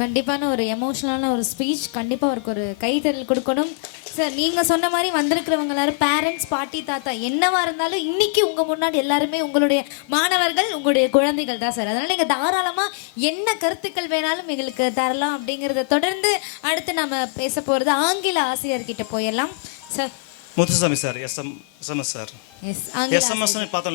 கண்டிப்பான ஒரு எமோஷனலான ஒரு ஸ்பீச். கண்டிப்பாக அவருக்கு ஒரு கைத்தறல் கொடுக்கணும். சார் நீங்கள் சொன்ன மாதிரி வந்திருக்கிறவங்க எல்லாரும் பேரண்ட்ஸ், பாட்டி, தாத்தா என்னவா இருந்தாலும் இன்னைக்கு உங்கள் முன்னாடி எல்லாருமே உங்களுடைய மாணவர்கள், உங்களுடைய குழந்தைகள் தான் சார். அதனால் நீங்கள் தாராளமாக என்ன கருத்துக்கள் வேணாலும் எங்களுக்கு தரலாம். அப்படிங்கிறத தொடர்ந்து அடுத்து நம்ம பேச போகிறது ஆங்கில ஆசிரியர்கிட்ட போயிடலாம் sir. Muthusamy sir, SMS sir. Yes, SMS பார்த்தோம்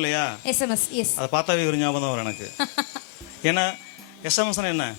இல்லையா? எஸ்எம்எஸ். எஸ், அதை பார்த்தாவே ஒரு ஞாபகம் தான் வரும் எனக்கு. ஏன்னா எஸ்எம்எஸ் என்ன?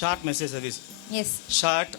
Short message service. Yes, short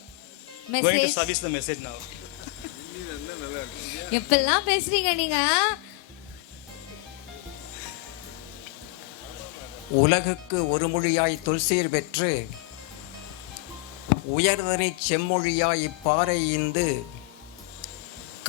going to service the message now. எப்பெல்லாம் பேசுறீங்க நீங்க? உலகுக்கு ஒரு மொழியாய் தொல்சீர் பெற்று உயர்தனி செம்மொழியாய் இப்பாறை ஈந்து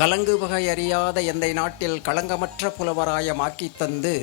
கலங்குவகை அறியாத எந்தை நாட்டில் களங்கமற்ற புலவராய மாக்கித் தந்து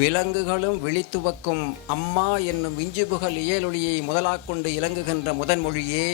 விலங்குகளும் விழித்துவக்கும் அம்மா என்னும் விஞ்சுபுகழ் இயலொளியை முதலாக்கொண்டு இலங்குகின்ற முதன்மொழியே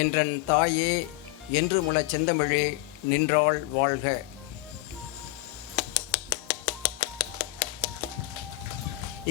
என்றன் தாயே என்று முளச் செந்தமிழே நின்றாள் வாழ்க.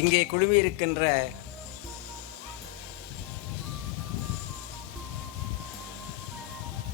இங்கே குழுமியிருக்கின்ற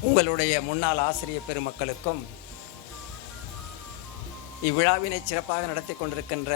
உங்களுடைய முன்னாள் ஆசிரியர் பெருமக்களுக்கும் இவ்விழாவினை சிறப்பாக நடத்தி கொண்டிருக்கின்ற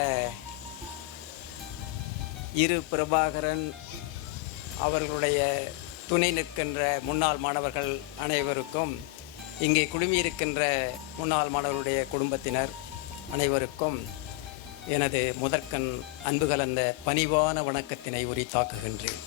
இரு பிரபாகரன் அவர்களுடைய துணை நிற்கின்ற முன்னாள் மாணவர்கள் அனைவருக்கும், இங்கே குழுமியிருக்கின்ற முன்னாள் மாணவர்களுடைய குடும்பத்தினர் அனைவருக்கும் எனது முதற்கண் அன்பு கலந்த பணிவான வணக்கத்தினை உரித்தாக்குகின்றேன்.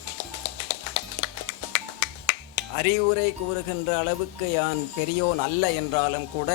அறிவுரை கூறுகின்ற அளவுக்கு யான் பெரியோன் அல்ல என்றாலும் கூட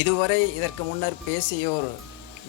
இதுவரை இதற்கு முன்னர் பேசியோர்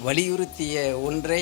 வலியுறுத்திய ஒன்றை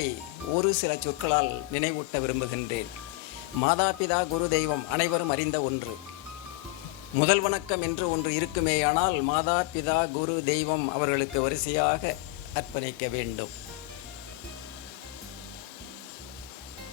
ஒரு சில சொற்களால் நினைவூட்ட விரும்புகின்றேன். மாதா பிதா குரு தெய்வம் அனைவரும் அறிந்த ஒன்று. முதல் வணக்கம் என்று ஒன்று இருக்குமேயானால் மாதா பிதா குரு தெய்வம் அவர்களுக்கு வரிசையாக அர்ப்பணிக்க வேண்டும்.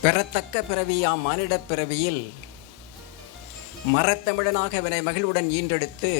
பெறத்தக்க பிறவியாம் மானிடப் பிறவியில் மரத்தமிழனாக வினை மகிழ்வுடன் ஈன்றெடுத்து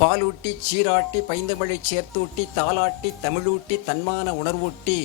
பாலூட்டி சீராட்டி பைந்தமிழை சேர்த்தூட்டி தாளாட்டி தமிழூட்டி தன்மான உணர்வூட்டி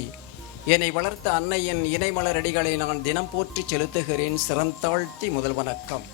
என்னை வளர்த்த அன்னையின் இணைமலரடிகளை நான் தினம் போற்றி செலுத்துகிறேன். சிறந்தாழ்த்தி முதல் வணக்கம்.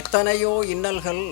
எத்தனையோ இன்னல்கள்,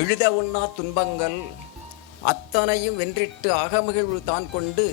எழுத உண்ணா துன்பங்கள் அத்தனையும் வென்றிட்டு அகமகிழ்வு தான் கொண்டு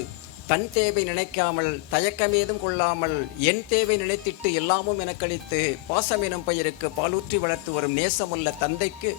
தன் தேவை நினைக்காமல் தயக்கமேதும் கொள்ளாமல் என் தேவை நினைத்திட்டு எல்லாமும் எனக்களித்து பாசம் எனும் பெயருக்கு பாலூற்றி வளர்த்து வரும் நேசமுள்ள தந்தைக்கு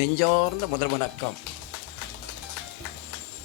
நெஞ்சார்ந்த முதல் வணக்கம்.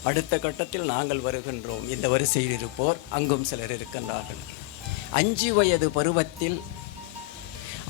அடுத்த கட்டத்தில் நாங்கள் வருகின்றோம். இந்த வரிசையில் இருப்போர் அங்கும் சிலர் இருக்கின்றார்கள். 5 வயது பருவத்தில்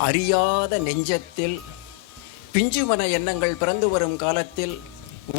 அறியாத நெஞ்சத்தில் பிஞ்சுமன எண்ணங்கள் பிறந்து வரும் காலத்தில்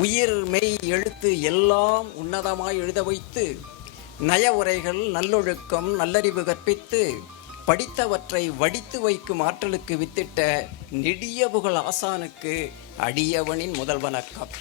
உயிர் மெய் எழுத்து எல்லாம் உன்னதமாய் எழுத வைத்து நய உரைகள் நல்லொழுக்கம் நல்லறிவு கற்பித்து படித்தவற்றை வடித்து வைக்கும் ஆற்றலுக்கு வித்திட்ட நெடிய புகழ் ஆசானுக்கு அடியவனின் முதல் வணக்கம்.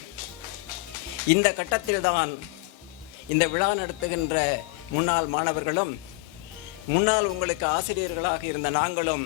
இந்த கட்டத்தில்தான் இந்த விழா நடத்துகின்ற முன்னாள் மாணவர்களும் முன்னாள் உங்களுக்கு ஆசிரியர்களாக இருந்த நாங்களும்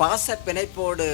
பாச பிணைப்போடு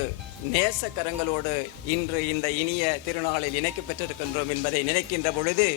நேச கரங்களோடு இன்று இந்த இனிய திருநாளில் இணைக்க பெற்றிருக்கின்றோம் என்பதை நினைக்கின்ற பொழுது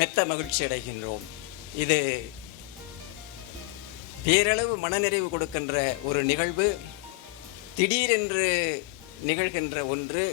மெத்த மகிழ்ச்சி அடைகின்றோம். இது பேரளவு மனநிறைவு கொடுக்கின்ற ஒரு நிகழ்வு. திடீரென்று நிகழ்கின்ற ஒன்று.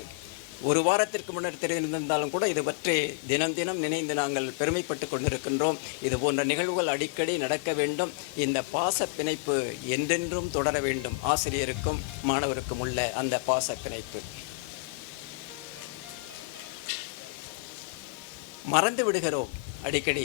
ஒரு வாரத்திற்கு முன்னர் தெரிந்திருந்தாலும் கூட இது பற்றி தினம் தினம் நினைந்து நாங்கள் பெருமைப்பட்டு கொண்டிருக்கின்றோம். இது போன்ற நிகழ்வுகள் அடிக்கடி நடக்க வேண்டும். இந்த பாச பிணைப்பு என்றென்றும் தொடர வேண்டும். ஆசிரியருக்கும் மாணவருக்கும் உள்ள அந்த பாச பிணைப்பு. மறந்து விடுகிறோம் அடிக்கடி.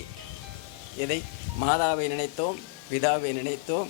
இதை மாதாவை நினைத்தோம், பிதாவை நினைத்தோம்,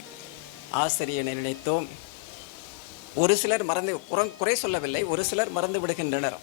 ஆசிரியனை நினைத்தோம். ஒரு சிலர் மறந்து, குறை சொல்லவில்லை, ஒரு சிலர் மறந்து விடுகின்றனர்.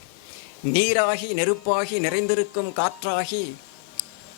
நீராகி நெருப்பாகி நிறைந்திருக்கும் காற்றாகி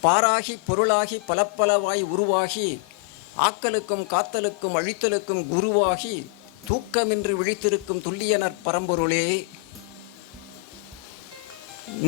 பாராகி பொருளாகி பலப்பலவாய் உருவாகி ஆக்கலுக்கும் காத்தலுக்கும் அழித்தலுக்கும் குருவாகி தூக்கமின்றி விழித்திருக்கும் துல்லியனர் பரம்பொருளே,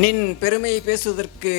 நின் பெருமையை பேசுவதற்கு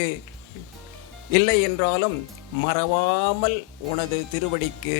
இல்லை என்றாலும் மறவாமல் உனது திருவடிக்கு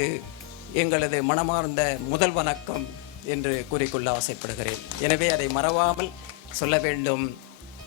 எங்களது மனமார்ந்த முதல் வணக்கம் என்று கூறிக்கொள்ள ஆசைப்படுகிறேன். எனவே அதை மறவாமல் சொல்ல வேண்டும்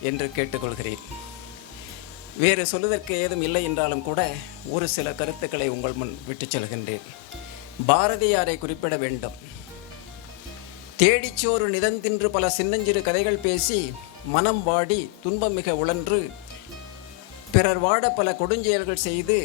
என்று கேட்டுக்கொள்கிறேன். வேறு சொல்வதற்கு ஏதும் இல்லை என்றாலும் கூட ஒரு சில கருத்துக்களை உங்கள் முன் விட்டுச் செல்கின்றேன். பாரதியாரை குறிப்பிட வேண்டும். தேடிச்சோறு நிதந்தின்று பல சின்னஞ்சிறு கதைகள் பேசி மனம் வாடி துன்பம் மிக உழன்று பிறர் வாட பல கொடுஞ்செயல்கள் செய்து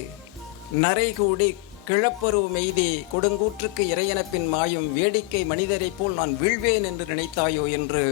நரை கூடி கிழப்பருவ மெய்தி கொடுங்கூற்றுக்கு இறையனப்பின் மாயும் வேடிக்கை மனிதரைப் போல் நான் வீழ்வேன் என்று நினைத்தாயோ என்று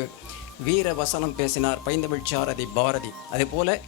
வீர வசனம் பேசினார் பைந்தமிழ்ச்சாரதி பாரதி. அதேபோல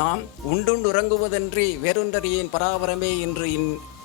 நாம் உண்டுண்டு உறங்குவதன்றி வேறொன்றறியேன் பராவரமே என்று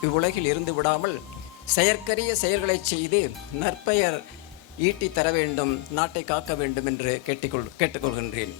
இவ்வுலகில் இருந்து விடாமல் செயற்கரிய செயல்களை செய்து நற்பெயர் ஈட்டி தர வேண்டும், நாட்டை காக்க வேண்டும் என்று கேட்டுக்கொள்கின்றேன்.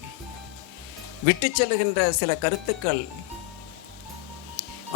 விட்டு செல்லுகின்ற சில கருத்துக்கள்: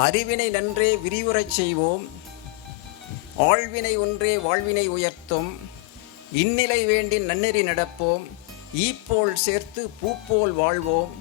அறிவினை நன்றே விரிவுரைச் செய்வோம், ஆழ்வினை ஒன்றே வாழ்வினை உயர்த்தும், இந்நிலை வேண்டி நன்னெறி நடப்போம், ஈப்போல் சேர்த்து பூப்போல் வாழ்வோம்,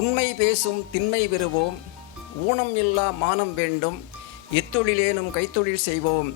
உண்மை பேசும் திண்மை பெறுவோம், ஊனம் இல்லா மானம் வேண்டும், எத்தொழிலேனும் கைத்தொழில் செய்வோம்,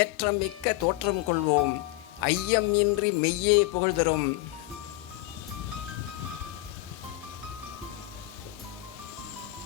ஏற்றம் மிக்க தோற்றம் கொள்வோம், ஐயம் இன்றி மெய்யே புகழ்தரும்,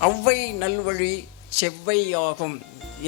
அவ்வை நல்வழி செவ்வையாகும்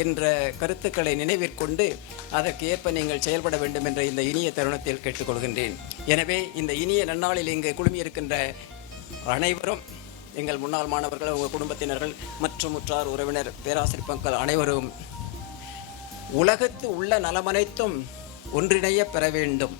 என்ற கருத்துக்களை நினைவிற்கொண்டு அதற்கு ஏற்ப நீங்கள் செயல்பட வேண்டும் என்ற இந்த இனிய தருணத்தில் கேட்டுக்கொள்கின்றேன். எனவே இந்த இனிய நன்னாளில் இங்கு குழுமியிருக்கின்ற அனைவரும், எங்கள் முன்னாள் மாணவர்கள், உங்கள் குடும்பத்தினர்கள் மற்றும் உற்றார் உறவினர் பேராசிரியர் மக்கள் அனைவரும் உலகத்து உள்ள நலமனைத்தும் ஒன்றிணைய பெற வேண்டும்,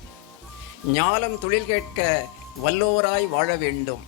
ஞாலம் தொழில் கேட்க வல்லோராய் வாழ வேண்டும்,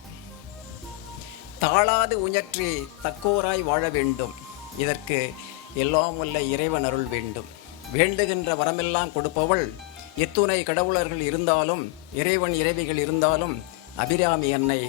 தாளாது உயற்றி தக்கோராய் வாழ வேண்டும். இதற்கு எல்லாம் வல்ல இறைவன் அருள் வேண்டும். வேண்டுகின்ற வரமெல்லாம் கொடுப்பவள், எத்துணை கடவுளர்கள் இருந்தாலும் இறைவன் இறைவிகள் இருந்தாலும் அபிராமி அன்னை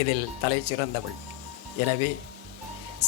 இதில் தலை சிறந்தவள். எனவே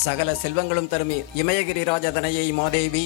சகல செல்வங்களும் தரும் இமயகிரி ராஜதனையை மாதேவி,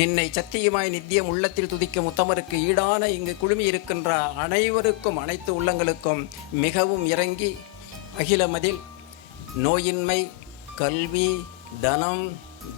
நின்னை சத்தியமாய் நித்தியம் உள்ளத்தில் துதிக்கும் உத்தமருக்கு ஈடான இங்கு குழுமி இருக்கின்ற அனைவருக்கும், அனைத்து உள்ளங்களுக்கும் மிகவும் இறங்கி அகிலமதில் நோயின்மை, கல்வி, தனம்,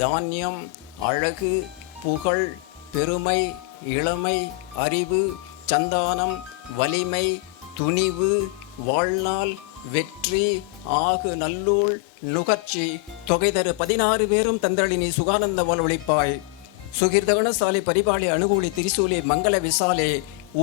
தானியம், அழகு, புகழ், பெருமை, இளமை, அறிவு, சந்தானம், வலிமை, துணிவு, வாழ்நாள், வெற்றி, ஆகு நல்லூழ், நுகர்ச்சி, தொகைதரு 16 பேரும் தந்தளினி சுகானந்த வாழ்வழிப்பாய், சுகிர்தகணசாலை பரிபாளி அனுகூலி திரிசூலி மங்கள விசாலே,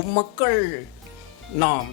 உம்மக்கள் நாம்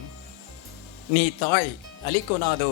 நீ தாய் அலிகொனாதோ,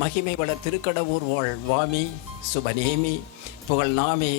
மகிமை வள திருக்கடவுர் வாழ் வாமி சுபநேமி புகழ் நாமே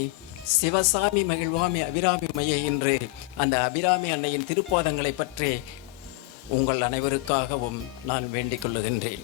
சிவசாமி மகிழ்வாமி அபிராமி மையை என்று அந்த அபிராமி அன்னையின் திருப்பாதங்களை பற்றி உங்கள் அனைவருக்காகவும் நான் வேண்டிக் கொள்ளுகின்றேன்.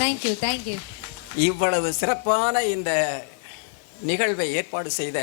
Thank you thank you. இவ்வளவு சிறப்பான இந்த நிகழ்வை ஏற்பாடு செய்த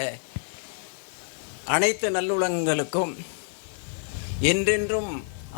அனைத்து நல்லுள்ளங்களுக்கும் என்றென்றும்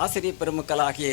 ஆசிரியர் பெருமக்களாகிய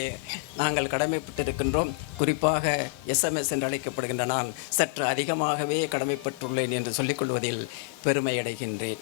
நாங்கள் கடமைப்பட்டிருக்கின்றோம். குறிப்பாக SMS என்று அழைக்கப்படுகின்ற நான் சற்று அதிகமாகவே கடமைப்பட்டுள்ளேன் என்று சொல்லிக்கொள்வதில் பெருமை அடைகின்றேன்.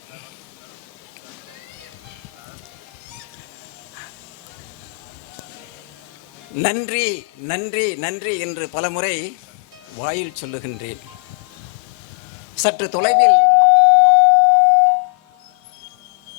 நன்றி நன்றி நன்றி என்று பலமுறை வாயில் சொல்லுகின்றேன். சற்று தொலைவில்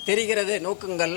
தெரிகிறது, நோக்குங்கள்,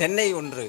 தென்னை ஒன்று.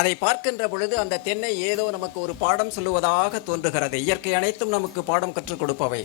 அதை பார்க்கின்ற பொழுது அந்த தென்னை ஏதோ நமக்கு ஒரு பாடம் சொல்லுவதாக தோன்றுகிறது. இயற்கை அனைத்தும் நமக்கு பாடம் கற்றுக் கொடுப்பவை.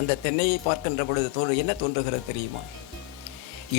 அந்த தென்னையை பார்க்கின்ற பொழுது என்ன தோன்றுகிறது தெரியுமா?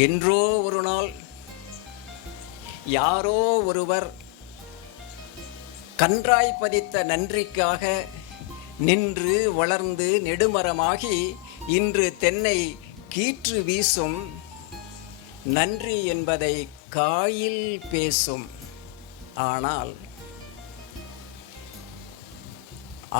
என்றோ ஒரு நாள் யாரோ ஒருவர் கன்றாய் பதித்த நன்றிக்காக நின்று வளர்ந்து நெடுமரமாகி இன்று தென்னை கீற்று வீசும், நன்றி என்பதை காயில் பேசும். ஆனால்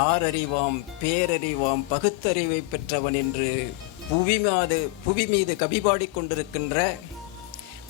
ஆறறிவாம் பேரறிவாம் பகுத்தறிவை பெற்றவன் என்று புவி மீது கவிபாடிக் கொண்டிருக்கின்ற,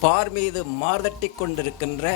பார் மீது மார்தட்டி கொண்டிருக்கின்ற,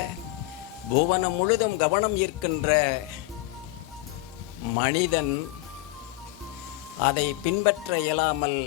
புவனம் முழுதும் கவனம் ஈர்க்கின்ற மனிதன் அதை பின்பற்ற இயலாமல்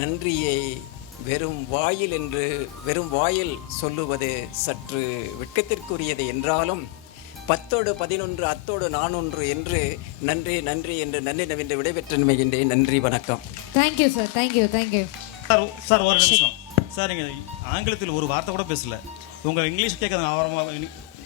நன்றியை வெறும் வாயில் சொல்லுவது சற்று வெட்கத்திற்குரியது என்றாலும் 10 11 அத்தோடு நான் ஒன்று என்று நன்றி நன்றி என்று நன்றி நவின்று விடைபெற்று நினைக்கின்றேன். நன்றி, வணக்கம். Thank you sir. Thank you thank you sir. ஒரு நிமிஷம் சார், நீங்கள் ஆங்கிலத்தில் ஒரு வார்த்தை கூட பேசல. உங்கள் இங்கிலீஷ் கேட்க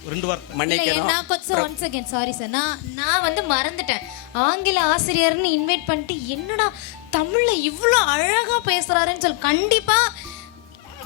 2 வார்த்தை. இல்ல, மன்னிக்கணும். நான் கொஞ்சம் ஒன் செகண்ட் சாரி சார், நான் வந்து மறந்துட்டேன். ஆங்கில ஆசிரியர்னு இன்வைட் பண்ணிட்டு என்னடா தமிழ்ல இவ்வளோ அழகா பேசுறாருன்னு சொல்லி கண்டிப்பா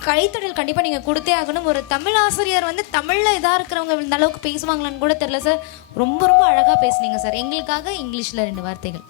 கைத்தடல் கண்டிப்பா நீங்க கொடுத்தே ஆகணும். ஒரு தமிழ் ஆசிரியர் வந்து தமிழ்ல இதா இருக்கிறவங்க இந்த அளவுக்கு பேசுவாங்களான்னு கூட தெரியல சார். ரொம்ப ரொம்ப அழகா பேசுனீங்க சார். எங்களுக்காக இங்கிலீஷ்ல 2 வார்த்தைகள்.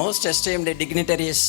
Most esteemed dignitaries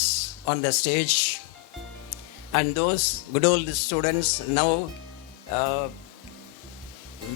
on the stage and those good old students now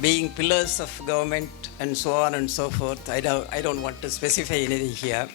being pillars of government and so on and so forth. I don't want to specify anything here.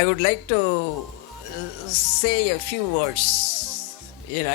I would like to say a few words.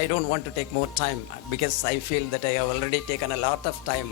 I don't want to take more time because I feel that I have already taken a lot of time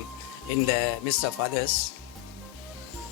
in the midst of others.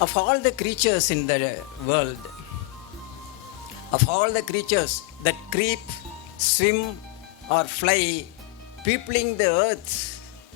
Of all the creatures in the world, of all the creatures that creep, swim or fly, peopling the earth,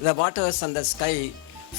the waters and the sky,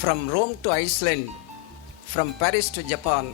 from Rome to Iceland, from Paris to Japan,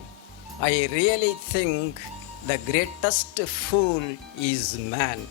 I really think the greatest fool is man.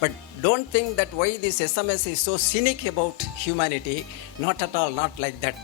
But don't think that why this SMS is so cynic about humanity. Not at all, not like that.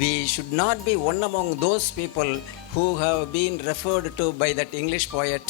We should not be one among those people who have been referred to by that English poet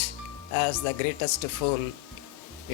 as the greatest fool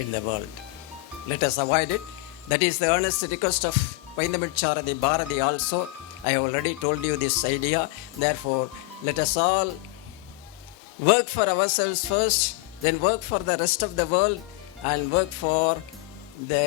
in the world. Let us avoid it. That is the earnest request of Vaindamicharadi Bharati also. I have already told you this idea. Therefore, let us all work for ourselves first, then work for the rest of the world, and work for the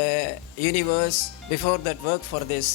universe. Before that, work for this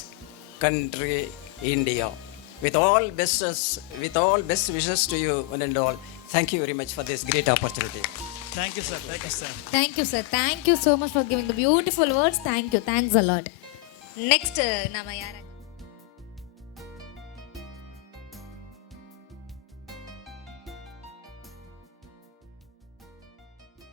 country, India. With all best wishes to you one and all. Thank you very much for this great opportunity. Thank you, sir. Thank you, sir. Thank you sir. Thank you so much for giving the beautiful words. Thank you. Thanks a lot. Next நாம யார